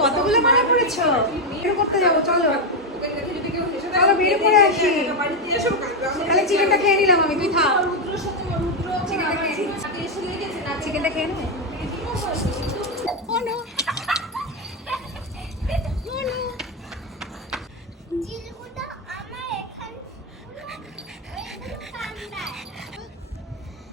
কতগুলো মালা পড়েছো? বের করতে যাবো, চলো চলো বের করে আসি। তাহলে চিকেনটা খেয়ে নিলাম আমি, তুই থাক। চিকেনটা খেয়ে নে।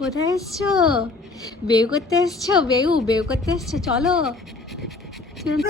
কোথায় এসছো? বেউ করতে এসছো? বেউ করতে এসছো? চলো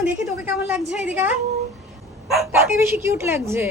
দেখি তোকে কেমন লাগছে। এদিকে আয়। কাকে বেশি কিউট লাগছে?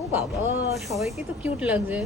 ও বাবা, সবাইকে তো কিউট লাগছে।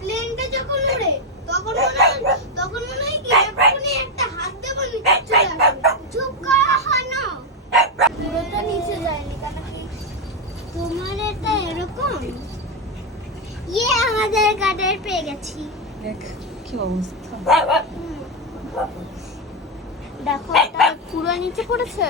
প্লেনটা যখন উড়ে তখন মনে হয় কি এখনই একটা হাত দেবো নিচে চলে আসবে। চুপ করা হয় না, পুরোটা নিচে যায়নি কেন কি তোমার এটা এরকম? আমাদের গার্ডার পেয়ে গেছি। দেখ কি অবস্থা। দেখো এটা পুরো নিচে পড়েছে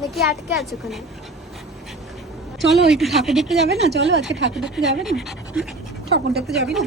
নাকি আটকে আছে ওখানে? চলো একটু ঠাকুর দেখতে যাবে না? চলো আজকে ঠাকুর দেখতে যাবে না? ঠাকুর দেখতে যাবি না?